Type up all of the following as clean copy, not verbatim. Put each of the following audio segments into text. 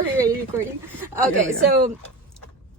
Are we ready recording? Okay, so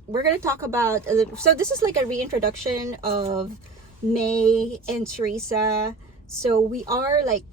we're gonna talk about so this is like a reintroduction of May and Teresa. So we are like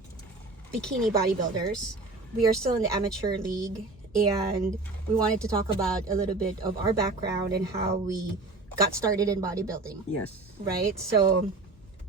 bikini bodybuilders. We are still in the amateur league, and we wanted to talk about a little bit of our background and how we got started in bodybuilding. Yes. Right? So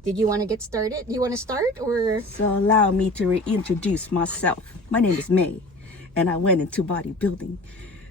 did you want to get started? Do you want to start, or? So allow me to reintroduce myself. My name is May, and I went into bodybuilding.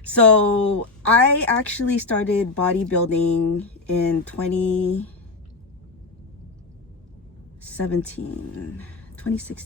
So I actually started bodybuilding in 2016.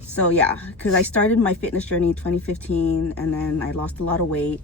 So yeah, because I started my fitness journey in 2015, and then I lost a lot of weight.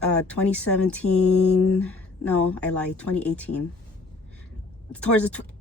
2017, no, I lied, 2018.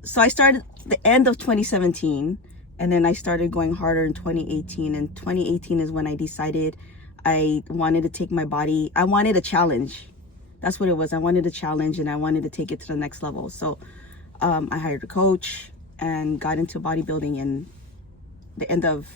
So I started the end of 2017, and then I started going harder in 2018. And 2018 is when I decided I wanted to take my body. I wanted a challenge. That's what it was. I wanted a challenge, and I wanted to take it to the next level. So I hired a coach and got into bodybuilding in the end of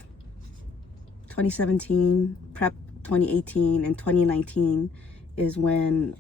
2017, prep 2018, and 2019 is when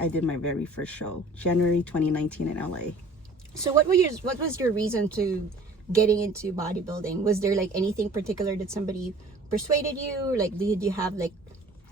I did my very first show, January 2019 in LA. So what was your reason to getting into bodybuilding? Was there like anything particular that somebody persuaded you? Like, did you have like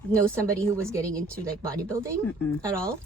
know somebody who was getting into like bodybuilding at all?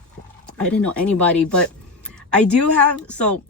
I didn't know anybody, but I do have. So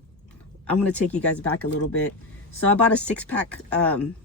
I'm gonna take you guys back a little bit. So I bought a 6-pack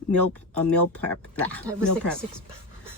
meal prep. Meal prep.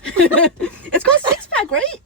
It's called 6-pack, right?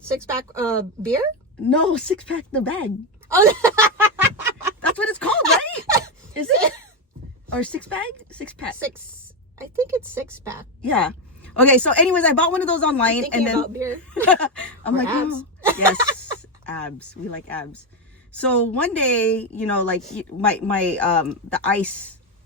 6-pack beer? No, 6-pack the bag. Oh, that's what it's called, right? Is it? Or 6-pack? 6-pack. I think it's 6-pack. Yeah. Okay. So, anyways, I bought one of those online, and then about beer. I'm or like, abs. Oh, yes, abs. We like abs. So one day, you know, like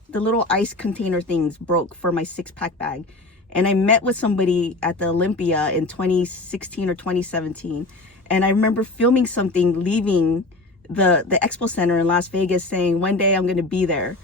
the little ice container things broke for my 6-pack bag. And I met with somebody at the Olympia in 2016 or 2017. And I remember filming something, leaving the Expo Center in Las Vegas, saying, one day I'm going to be there.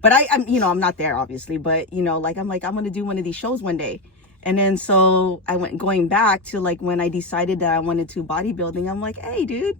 But I'm not there, obviously. But, I'm going to do one of these shows one day. And then so I going back to like when I decided that I wanted to bodybuilding, I'm like, hey, dude,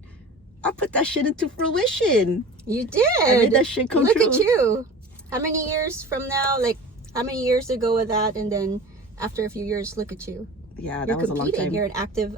I put that shit into fruition. You did. I made that shit come true. Look at you. How many years from now, like, how many years ago with that, and then after a few years, look at you. Yeah, that was a long time. You're an active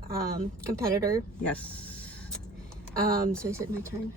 competitor. Yes. So is it my turn?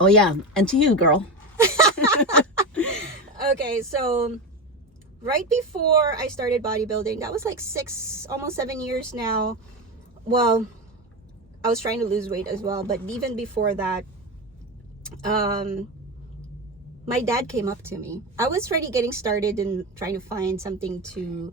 Oh yeah, and to you, girl. Okay, so right before I started bodybuilding, that was like almost 7 years now. Well, I was trying to lose weight as well, but even before that, my dad came up to me. I was already getting started in trying to find something to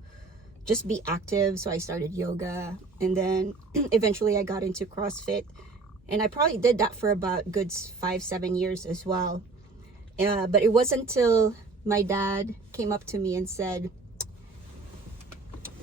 just be active. So I started yoga, and then eventually I got into CrossFit, and I probably did that for about good 5-7 years as well. But it wasn't until my dad came up to me and said,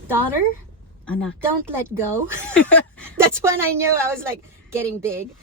daughter, Anak, don't let go. That's when I knew I was like getting big.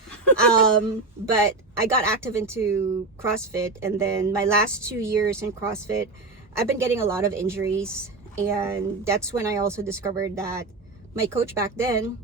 But I got active into CrossFit, and then my last 2 years in CrossFit, I've been getting a lot of injuries, and that's when I also discovered that my coach back then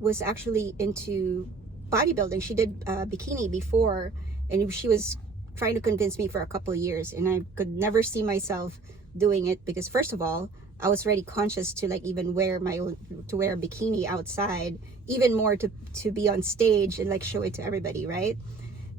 was actually into bodybuilding. She did Bikini before, and she was trying to convince me for a couple of years, and I could never see myself doing it because, first of all, I was already conscious to like even wear a bikini outside, even more to be on stage and like show it to everybody, right?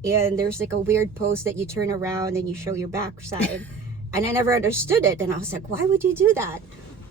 And there's like a weird pose that you turn around and you show your backside. And I never understood it, and I was like, why would you do that?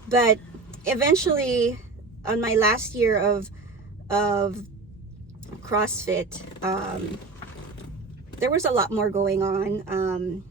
But eventually, on my last year of CrossFit, there was a lot more going on.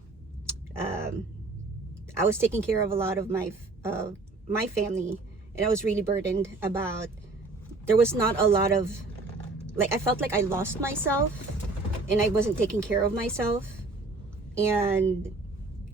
I was taking care of a lot of my family, and I was really burdened about, there was not a lot of, like, I felt like I lost myself and I wasn't taking care of myself. And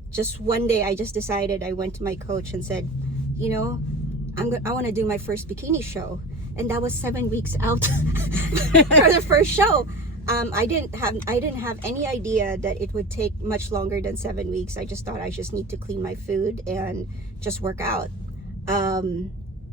just one day I just decided, I went to my coach and said, I want to do my first bikini show. And that was 7 weeks out for the first show. I didn't have any idea that it would take much longer than 7 weeks. I just thought I just need to clean my food and just work out.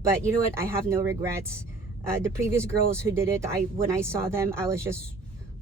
But you know what? I have no regrets. The previous girls who did it, when I saw them, I was just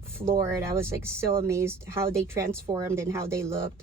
floored. I was like so amazed how they transformed and how they looked.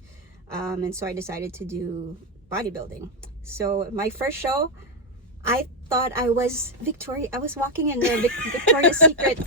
And so I decided to do bodybuilding. So my first show, I thought I was Victoria. I was walking in the Victoria's Secret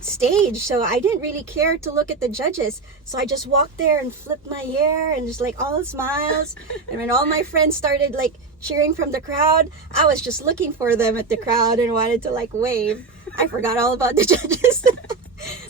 stage, so I didn't really care to look at the judges. So I just walked there and flipped my hair and just like all smiles. And when all my friends started like cheering from the crowd, I was just looking for them at the crowd and wanted to like wave. I forgot all about the judges.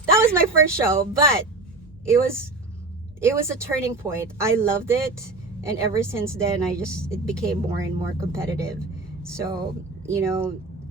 That was my first show, but it was a turning point. I loved it, and ever since then it became more and more competitive. So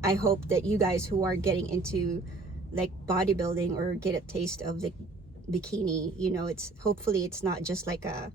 I hope that you guys who are getting into like bodybuilding or get a taste of the bikini, hopefully it's not just like a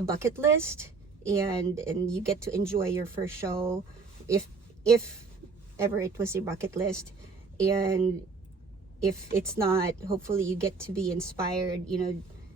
bucket list, and you get to enjoy your first show if ever it was a bucket list. And if it's not, hopefully you get to be inspired,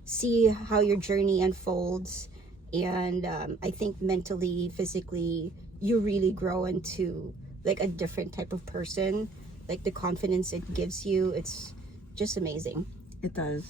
see how your journey unfolds. And I think mentally, physically, you really grow into like a different type of person. Like the confidence it gives you, it's just amazing. It does.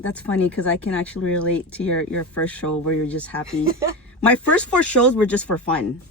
That's funny because I can actually relate to your first show where you're just happy. My first 4 shows were just for fun.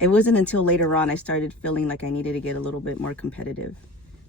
It wasn't until later on I started feeling like I needed to get a little bit more competitive.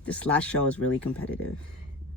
This last show was really competitive.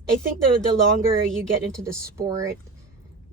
I think the longer you get into the sport,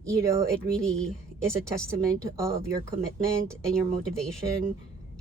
it really is a testament of your commitment and your motivation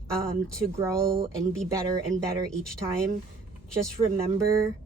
to grow and be better and better each time. Just remember,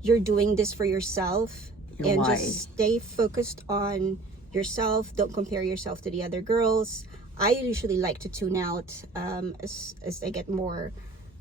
you're doing this for yourself, and why. just stay focused on yourself. Don't compare yourself to the other girls. I usually like to tune out as I get more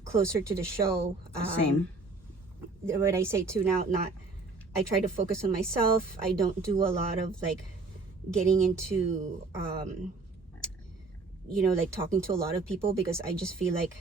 closer to the show. Same. When I say tune out, I try to focus on myself. I don't do a lot of like getting into like talking to a lot of people, because I just feel like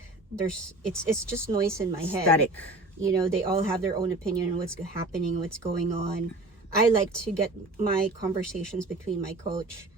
it's just noise in my head. Static. They all have their own opinion on what's happening, what's going on. I like to get my conversations between my coach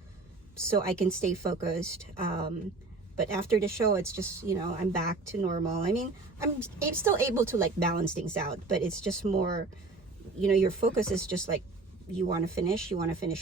so I can stay focused. But after the show, it's just, I'm back to normal. I mean, I'm still able to like balance things out, but it's just more, your focus is just like, you want to finish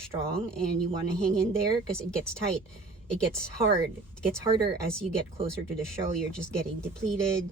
strong, and you want to hang in there, because it gets tight. It gets hard. It gets harder as you get closer to the show. You're just getting depleted,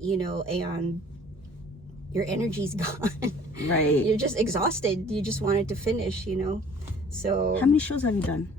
and your energy's gone. Right. You're just exhausted. You just wanted to finish, So How many shows have you done?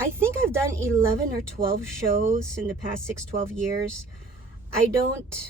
I think I've done 11 or 12 shows in the past 12 years.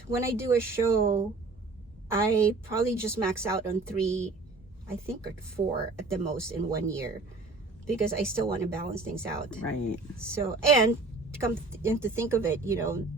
When I do a show, I probably just max out on 3, I think, or 4 at the most in 1 year, because I still want to balance things out. Right. So, and to come to think of it,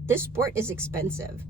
this sport is expensive.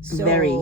So, Very.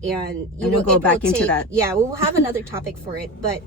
And, we'll go back into that. Yeah, we'll have another topic for it, but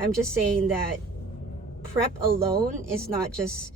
I'm just saying that prep alone is not just,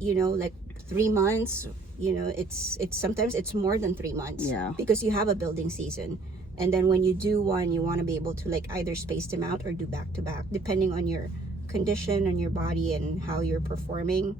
like 3 months. It's sometimes it's more than 3 months. Yeah. Because you have a building season. And then when you do one, you want to be able to like either space them out or do back to back, depending on your condition, on your body, and how you're performing.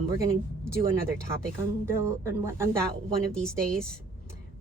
We're gonna do another topic on that one of these days.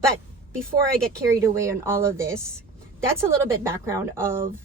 But before I get carried away on all of this, that's a little bit background of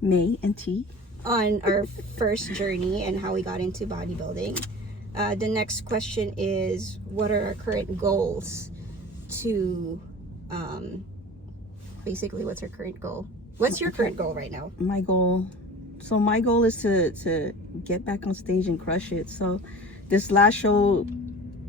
May and T on our first journey and how we got into bodybuilding. The next question is, what are our current goals to basically, what's our current goal? What's your current goal right now? My goal is to get back on stage and crush it. So this last show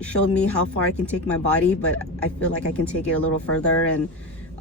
showed me how far I can take my body, but I feel like I can take it a little further. And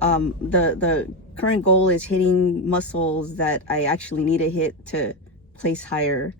the current goal is hitting muscles that I actually need to hit to place higher.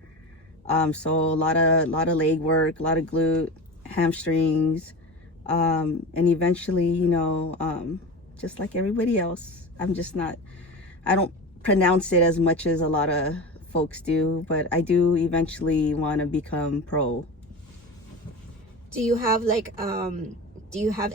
So a lot of leg work, a lot of glute, hamstrings, and eventually, just like everybody else, I don't pronounce it as much as a lot of folks do, but I do eventually want to become pro. Do you have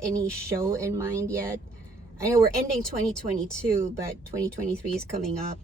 any show in mind yet? I know we're ending 2022, but 2023 is coming up.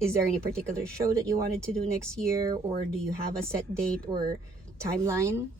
Is there any particular show that you wanted to do next year, or do you have a set date, or timeline?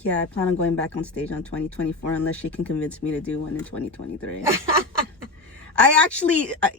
Yeah, I plan on going back on stage on 2024 unless she can convince me to do one in 2023.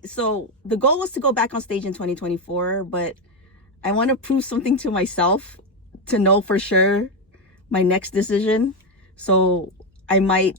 So the goal was to go back on stage in 2024, but I want to prove something to myself to know for sure my next decision. So I might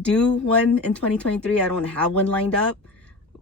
do one in 2023. I don't have one lined up,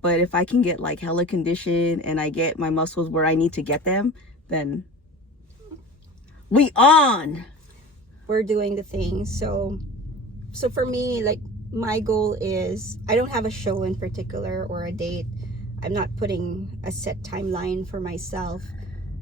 but if I can get like hella condition and I get my muscles where I need to get them, then we on. We're doing the thing. So for me, like, my goal is, I don't have a show in particular or a date. I'm not putting a set timeline for myself,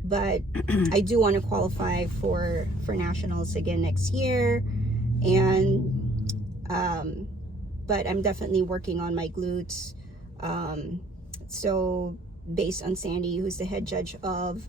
but I do want to qualify for nationals again next year. And but I'm definitely working on my glutes. So based on Sandy, who's the head judge of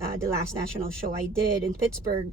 the last national show I did in Pittsburgh,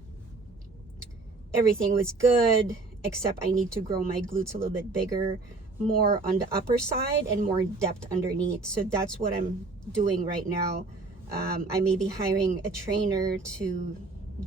everything was good, except I need to grow my glutes a little bit bigger, more on the upper side and more depth underneath. So that's what I'm doing right now. I may be hiring a trainer to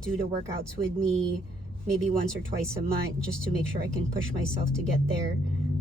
do the workouts with me, maybe once or twice a month, just to make sure I can push myself to get there.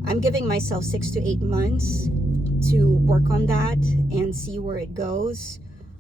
I'm giving myself 6 to 8 months to work on that and see where it goes.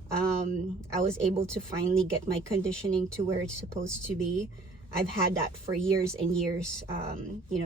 I was able to finally get my conditioning to where it's supposed to be. I've had that for years and years,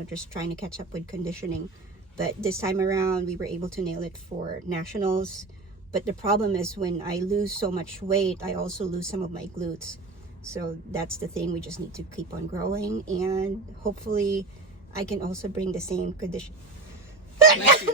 just trying to catch up with conditioning. But this time around, we were able to nail it for nationals. But the problem is, when I lose so much weight, I also lose some of my glutes. So that's the thing. We just need to keep on growing, and hopefully I can also bring the same condition.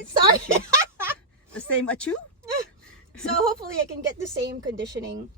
Sorry. The same achu? So hopefully I can get the same conditioning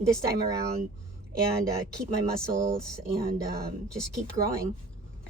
this time around, and keep my muscles, and just keep growing.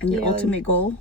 And your ultimate goal?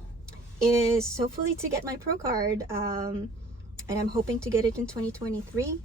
Is hopefully to get my pro card, and I'm hoping to get it in 2023.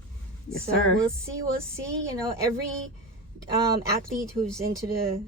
Yes, so sir. We'll see. Every athlete who's into the,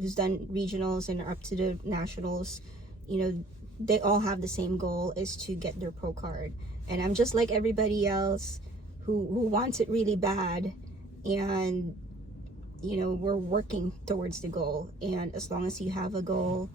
who's done regionals and are up to the nationals, they all have the same goal, is to get their pro card. And I'm just like everybody else who wants it really bad, and we're working towards the goal. And as long as you have a goal,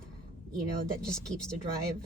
that just keeps the drive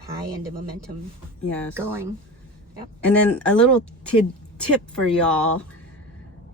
high and the momentum going. Yep. And then a little tip for y'all: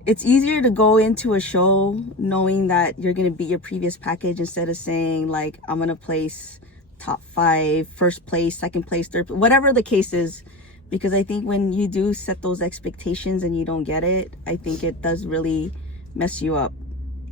it's easier to go into a show knowing that you're gonna beat your previous package, instead of saying like, I'm gonna place top 5, first place, second place, third, whatever the case is. Because I think when you do set those expectations and you don't get it, I think it does really mess you up.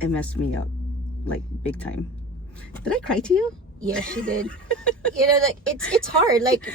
It messed me up, like, big time. Did I cry to you? Yes, she did. It's hard. Like,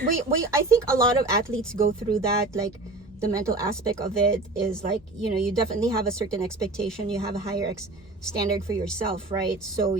I think a lot of athletes go through that. Like, the mental aspect of it is like, you definitely have a certain expectation. You have a higher standard for yourself, right? So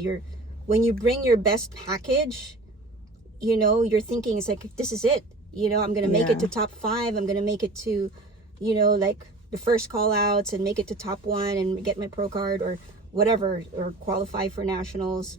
when you bring your best package, you're thinking, it's like, this is it. I'm going to make it to top 5. I'm going to make it to, like, the first call outs, and make it to top 1 and get my pro card or whatever, or qualify for nationals.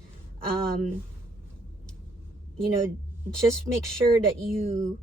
Just make sure that and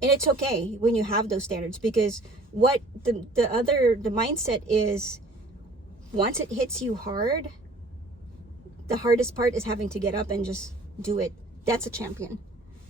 it's okay when you have those standards, because what the mindset is, once it hits you hard, the hardest part is having to get up and just do it. That's a champion.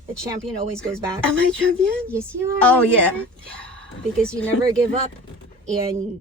The champion always goes back. Am I champion? Yes, you are. Oh, yeah. Because you never give up, and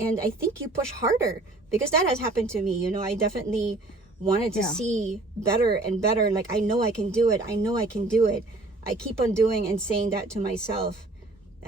I think you push harder, because that has happened to me. I definitely wanted to see better and better. Like, I know I can do it. I know I can do it. I keep on doing and saying that to myself.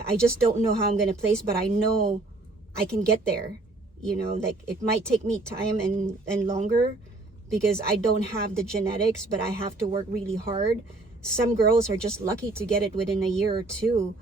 I just don't know how I'm going to place, but I know I can get there. Like, it might take me time and longer, because I don't have the genetics, but I have to work really hard. Some girls are just lucky to get it within a year or two,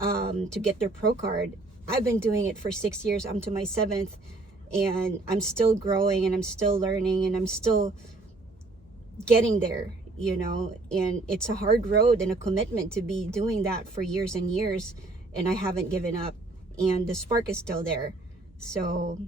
to get their pro card. I've been doing it for 6 years. I'm to my 7th, and I'm still growing, and I'm still learning, and I'm still getting there, and it's a hard road and a commitment to be doing that for years and years, and I haven't given up, and the spark is still there. So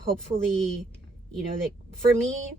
hopefully, like, for me,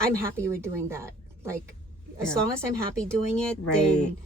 I'm happy with doing that. Like, as long as I'm happy doing it, then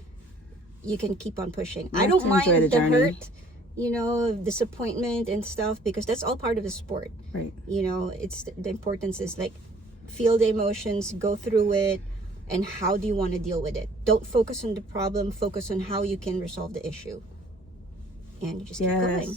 you can keep on pushing. I don't mind the hurt, you know, disappointment and stuff, because that's all part of the sport. Right. You know, it's the importance is like feel the emotions, go through it, and how do you want to deal with it. Don't focus on the problem, focus on how you can resolve the issue. And you just keep going.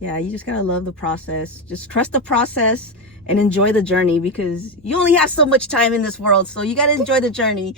Yeah, you just gotta love the process. Just trust the process and enjoy the journey, because you only have so much time in this world, so you gotta enjoy the journey.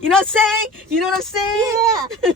You know what I'm saying? You know what I'm saying? Yeah.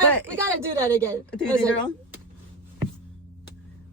But we gotta do that again. do you do your own?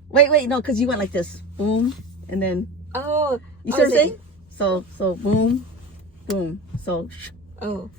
Wait, no, because you went like this. Boom, and then Oh. you see what I'm saying? So boom, boom. So Oh.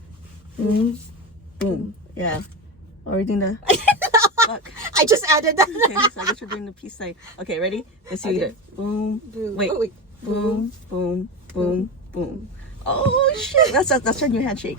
boom, boom. Yeah. Are we doing the fuck? I just added that. Okay, so I guess we're doing the peace sign. Okay, ready? Let's see Okay. it. Boom. Boom. Wait. Oh, wait. Boom, boom, boom, boom. Oh shit! That's our new handshake.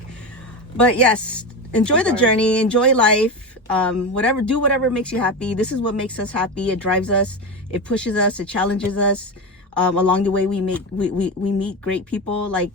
But yes, enjoy the journey, enjoy life. Do whatever makes you happy. This is what makes us happy. It drives us. It pushes us. It challenges us. Along the way, we meet great people. Like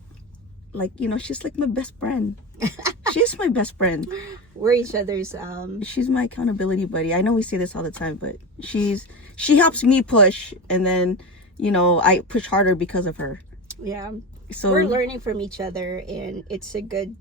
you know, she's like my best friend. She's my best friend. We're each other's. She's my accountability buddy. I know we say this all the time, but she helps me push, and then you know I push harder because of her. Yeah. So we're learning from each other, and it's a good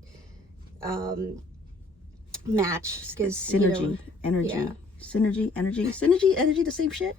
match because synergy, energy, yeah. synergy, energy, the same shit.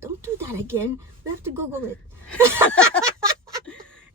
Don't do that again. We have to Google it.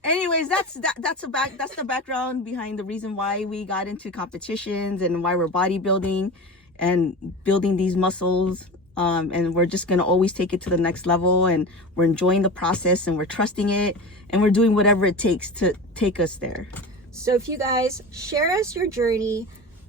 Anyways, that's the background behind the reason why we got into competitions and why we're bodybuilding and building these muscles. And we're just gonna always take it to the next level, and we're enjoying the process, and we're trusting it, and we're doing whatever it takes to take us there. So if you guys share us your journey,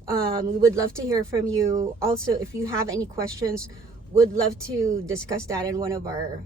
we would love to hear from you. Also, if you have any questions, would love to discuss that in one of our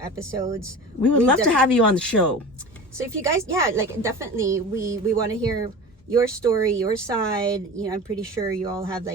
episodes. We would love to have you on the show. So if you guys, definitely, we want to hear your story, your side. You know, I'm pretty sure you all have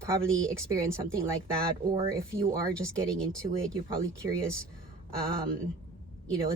probably experienced something like that, or if you are just getting into it, you're probably curious, and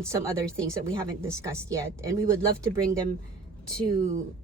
some other things that we haven't discussed yet, and we would love to bring them to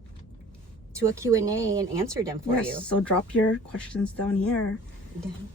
a Q&A and answer them for you. So drop your questions down here. Down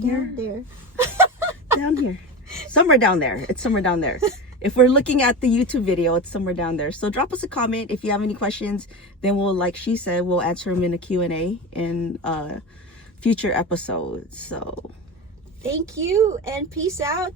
here. Down there. Down here. Somewhere down there. It's somewhere down there. If we're looking at the YouTube video, it's somewhere down there. So drop us a comment if you have any questions. Then we'll, like she said, we'll answer them in a Q&A in future episodes. So thank you and peace out.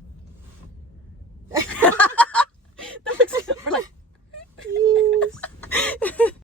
We're like, Peace.